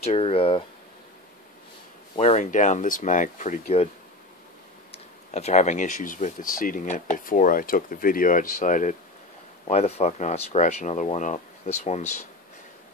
after wearing down this mag pretty good, after having issues with it seating it before I took the video, I decided, why the fuck not scratch another one up? This one's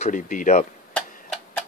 pretty beat up.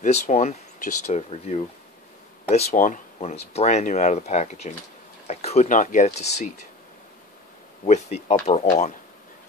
This one, just to review, this one, when it was brand new out of the packaging, I could not get it to seat with the upper on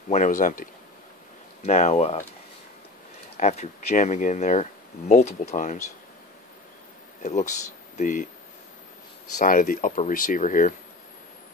when it was empty. Now, after jamming it in there multiple times, it looks the side of the upper receiver here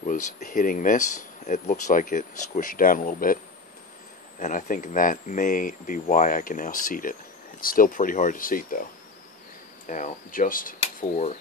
was hitting this. It looks like it squished down a little bit, and I think that may be why I can now seat it. It's still pretty hard to seat though. Now, just for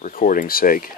recording's sake,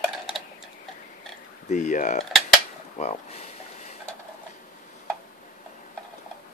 the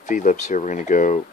feed lips here, we're going to go,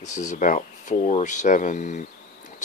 this is about 4.72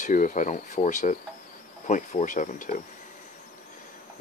if I don't force it, 0.472. We'll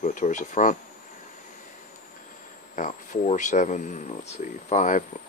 go towards the front, about 5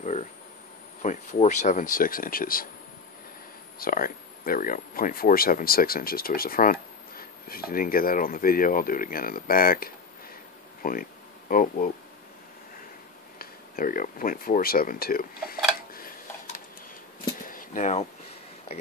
or 0.476 inches. Sorry, there we go, 0.476 inches towards the front. If you didn't get that on the video, I'll do it again in the back. There we go, 0.472. Now,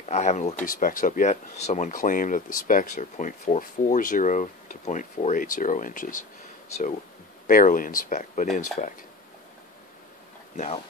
I haven't looked these specs up yet. Someone claimed that the specs are 0.440 to 0.480 inches. So, barely in spec, but in spec. Now,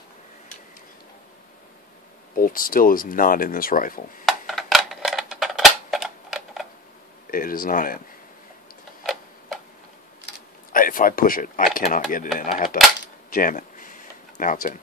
bolt still is not in this rifle. It is not in. If I push it, I cannot get it in. I have to jam it. Now it's in.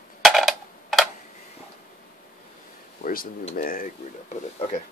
Where's the new mag? Where did I put it? Okay.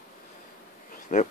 Nope.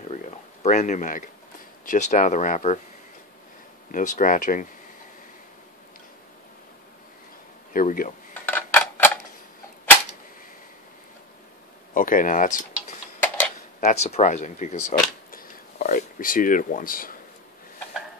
Here we go. Brand new mag. Just out of the wrapper. No scratching. Here we go. Okay, now that's surprising because, alright, we seated it once.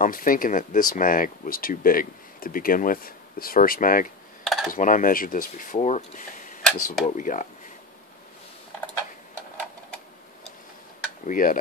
I'm thinking that this mag was too big to begin with, this first mag, because when I measured this before, this is what we got. We got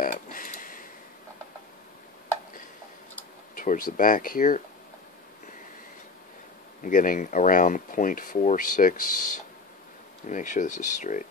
towards the back here, I'm getting around 0.46, let me make sure this is straight,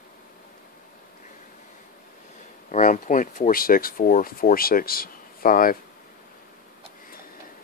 around 0.464,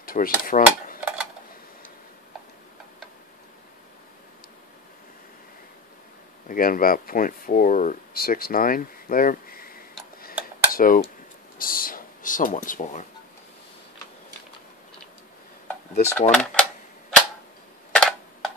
towards the front. Again, about 0.469 there. So, somewhat smaller. This one,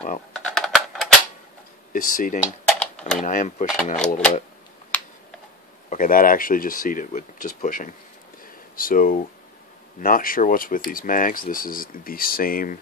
well, is seating. I mean, I am pushing that a little bit. Okay, that actually just seated with just pushing. So, not sure what's with these mags. This is the same,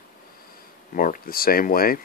marked the same way.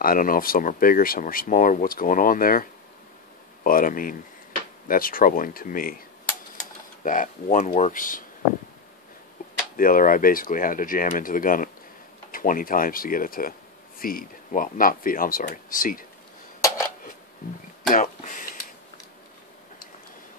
I don't know if some are bigger, some are smaller, what's going on there. But, I mean, that's troubling to me. That one works, the other I basically had to jam into the gun 20 times to get it to feed. Well, not feed, I'm sorry, seat. Now,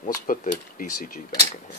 let's put the BCG back in here.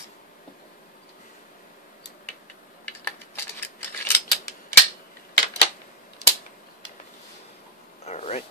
Alright.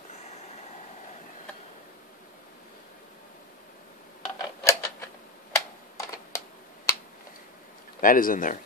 That is in there.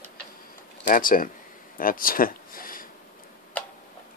That's in. That's...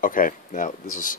Okay, now this is...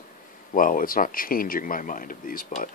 Well, it's not changing my mind of these, but...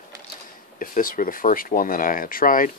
If this were the first one that I had tried,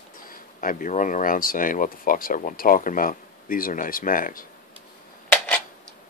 I'd be running around saying, what the fuck's everyone talking about? These are nice mags.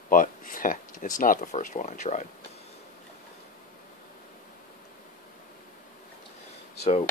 But, it's not the first one I tried. So,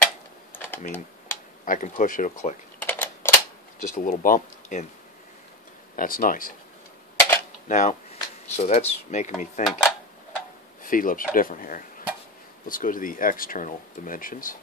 I mean, I can push, it'll click. Just a little bump, in. That's nice. Now, so that's making me think feed lips are different here. Let's go to the external dimensions.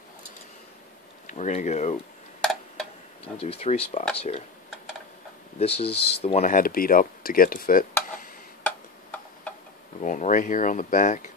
We're going to go, I'll do 3 spots here. This is the one I had to beat up to get to fit. We're going right here on the back.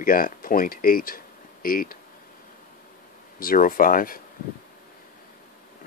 we got .8805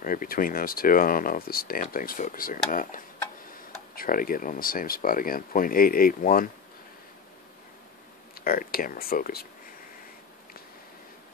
right between those two. I don't know if this damn thing's focusing or not. Try to get it on the same spot again. .881. Alright, camera focus.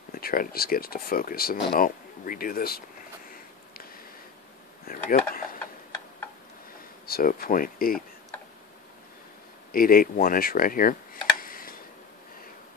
Let me try to just get it to focus, and then I'll redo this. There we go. So .881-ish right here.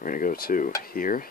We're going to go to here.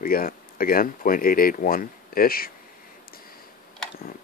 We got, again, .881-ish.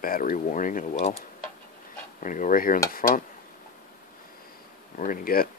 Battery warning, oh well. We're going to go right here in the front. We're going to get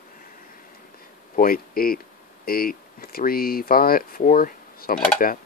.88354, something like that.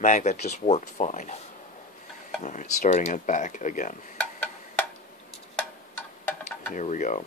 Mag that just worked fine. Alright, starting at back again. Here we go.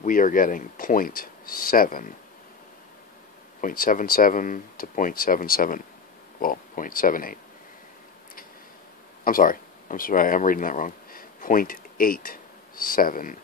We are getting .77 to .77, well, .78. I'm sorry, I'm reading that wrong. .878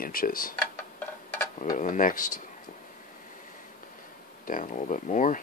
inches. We'll go to the next, down a little bit more.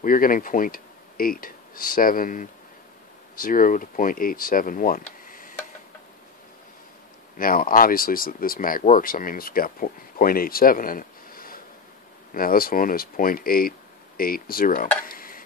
We are getting .870 to .871. Now, obviously, this mag works. I mean, it's got .87 in it. Now, this one is .880,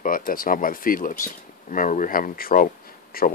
but that's not by the feed lips. Remember, we were having trouble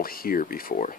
here before.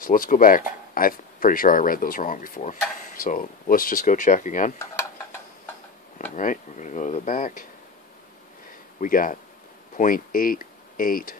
So let's go back. I'm pretty sure I read those wrong before. So let's just go check again. Alright, we're going to go to the back. We got .882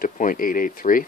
to .883.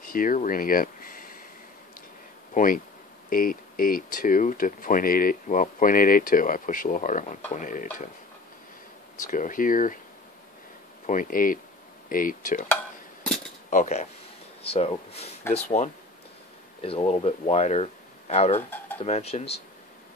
Here we're going to get .882 to .882. I pushed a little harder on .882. Let's go here. .882. Okay, so this one is a little bit wider outer dimensions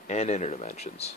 and inner dimensions,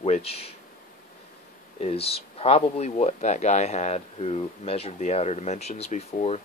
which is probably what that guy had who measured the outer dimensions before,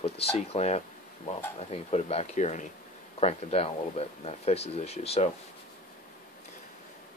put the C-clamp, well, I think he put it back here and he cranked it down a little bit, and that fixes the issue. So,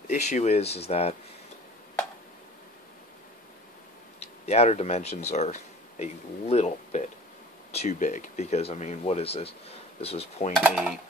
the issue is that the outer dimensions are a little bit too big, because, I mean, what is this? This was .8,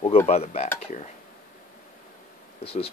we'll go by the back here. This was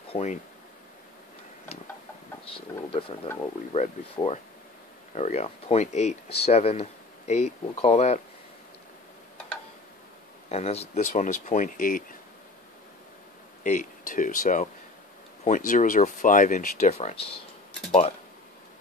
it's a little different than what we read before. There we go. .878, we'll call that. And this one is .882, so 0.005 inch difference. But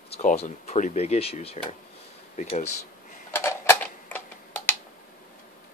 it's causing pretty big issues here, because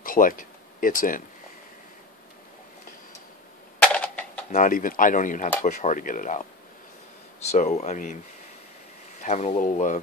click, it's in. I don't even have to push hard to get it out. So, I mean, having a little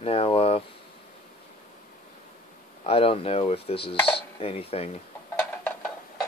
now, I don't know if this is anything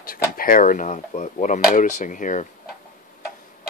to compare or not, but what I'm noticing here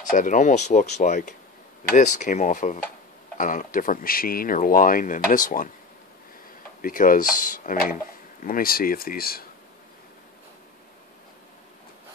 is that it almost looks like this came off of, I don't know, a different machine or line than this one. Because, I mean, let me see if this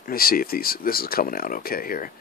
is coming out okay here.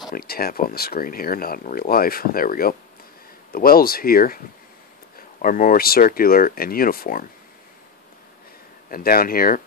Let me tap on the screen here, not in real life. There we go. The welds here are more circular and uniform. And down here,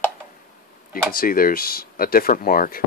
you can see there's a different mark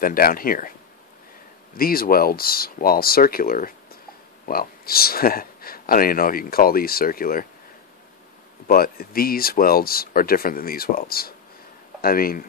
than down here. These welds, while circular, well, I don't even know if you can call these circular, but these welds are different than these welds. I mean,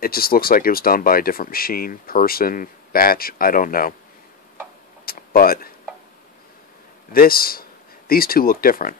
it just looks like it was done by a different machine, person, batch, I don't know. But these two look different,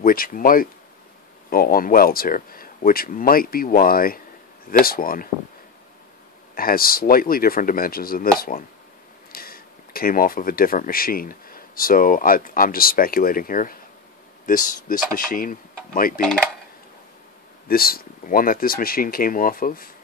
which might, well, on welds here, which might be why this one has slightly different dimensions than this one. Came off of a different machine. So I'm just speculating here. This machine might be this one that this machine came off of.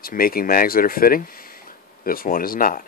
It's making mags that are fitting. This one is not.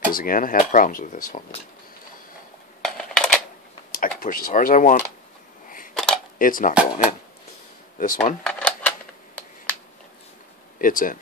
Because again, I had problems with this one. I can push as hard as I want. It's not going in. This one, it's in.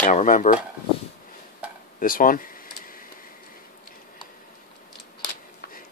Now remember, this one,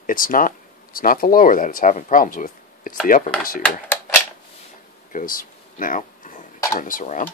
it's not the lower that it's having problems with, it's the upper receiver. Because now, let me turn this around.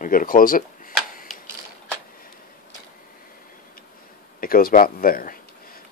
We go to close it. It goes about there.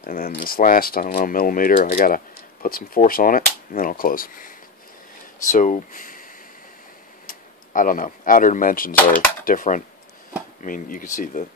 And then this last, I don't know, millimeter, I gotta put some force on it, and then I'll close. So, I don't know. Outer dimensions are different. I mean, you can see the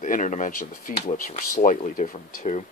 inner dimension, the feed lips are slightly different too.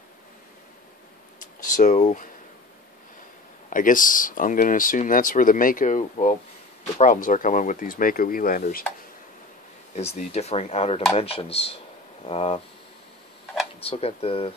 So, I guess I'm going to assume that's where the Mako, well, the problems are coming with these Mako Elanders, is the differing outer dimensions. Let's look at the,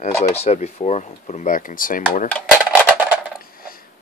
as I said before, I'll put them back in the same order.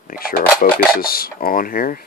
Make sure our focus is on here.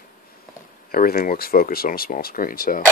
Everything looks focused on a small screen, so,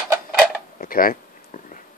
okay.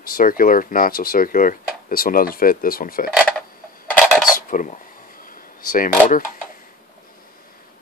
Circular, not so circular. This one doesn't fit, this one fits. Let's put them all. Same order.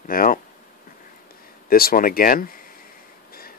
Now, this one again,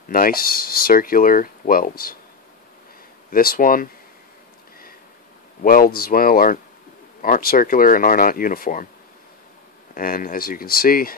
nice circular welds. This one, welds, well, aren't circular and are not uniform. And as you can see,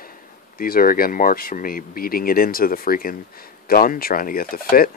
these are again marks from me beating it into the freaking gun, trying to get the fit.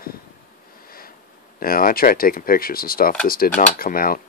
Now, I tried taking pictures and stuff. This did not come out.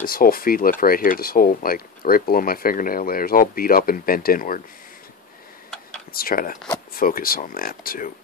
This whole feed lip right here, this whole, like, right below my fingernail there, is all beat up and bent inward. Let's try to focus on that, too.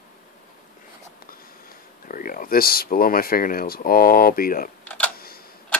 There we go. This, below my fingernail, is all beat up.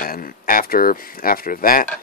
And after that,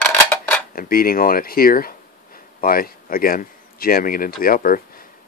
and beating on it here, by, again, jamming it into the upper,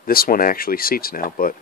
this one actually seats now, but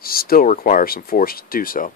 still requires some force to do so.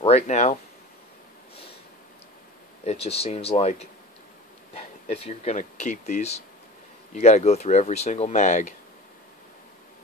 Right now, it just seems like if you're going to keep these, you got to go through every single mag.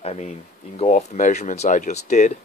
I mean, you can go off the measurements I just did,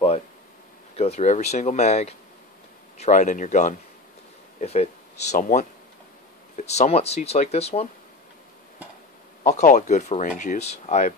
but go through every single mag, try it in your gun. If it somewhat seats like this one, I'll call it good for range use. I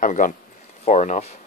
haven't gone far enough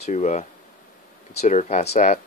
to consider it past that.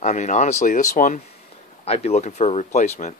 I mean, honestly, this one, I'd be looking for a replacement.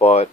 But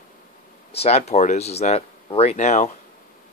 the sad part is that right now,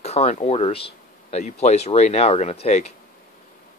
current orders that you place right now are going to take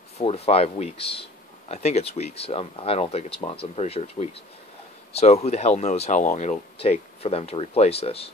4 to 5 weeks. I think it's weeks. I don't think it's months. I'm pretty sure it's weeks. So who the hell knows how long it'll take for them to replace this?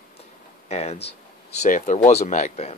And say if there was a mag ban,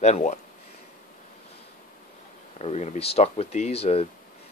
then what? Are we going to be stuck with these?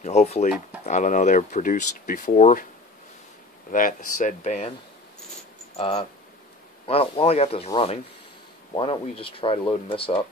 Hopefully, I don't know, they were produced before that said ban. Well, while I got this running, why don't we just try loading this up?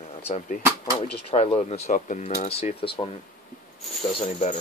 No, it's empty. Why don't we just try loading this up and see if this one does any better?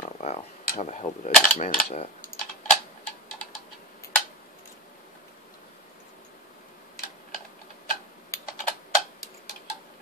Oh wow, how the hell did I just manage that?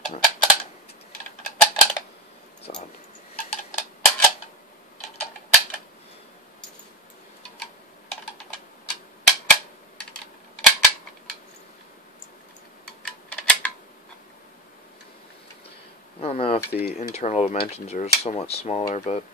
Huh. It's odd. I don't know if the internal dimensions are somewhat smaller, but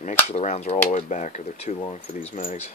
make sure the rounds are all the way back or they're too long for these mags.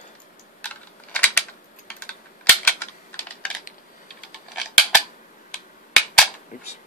Oops.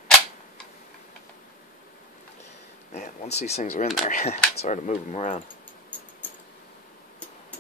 Man, once these things are in there, it's hard to move them around.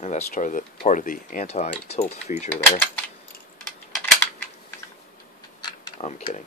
And that's part of the anti-tilt feature there. I'm kidding.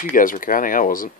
if you guys were counting, I wasn't.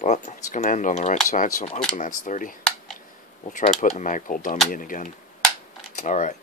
But it's going to end on the right side, so I'm hoping that's 30. We'll try putting the Magpul dummy in again. Alright,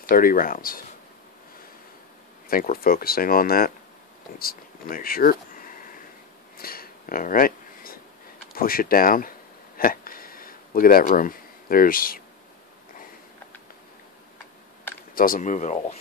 30 rounds. I think we're focusing on that. Let's make sure. Alright, push it down. Look at that room. It doesn't move at all.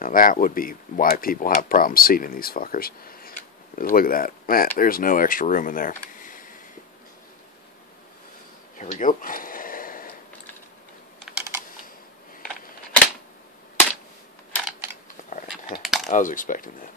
Now that would be why people have problems seating these fuckers. Look at that. Man, there's no extra room in there. Here we go. Alright, I was expecting that.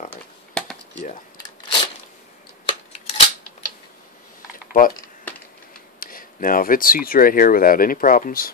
Alright, yeah. But, now if it seats right here without any problems,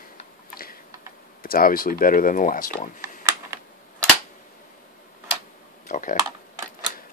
it's obviously better than the last one. Okay.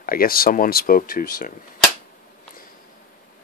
I guess someone spoke too soon.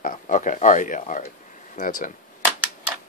Oh, okay. Alright, yeah, alright. That's in.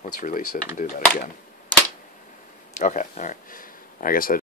Let's release it and do that again. Okay, alright. I guess I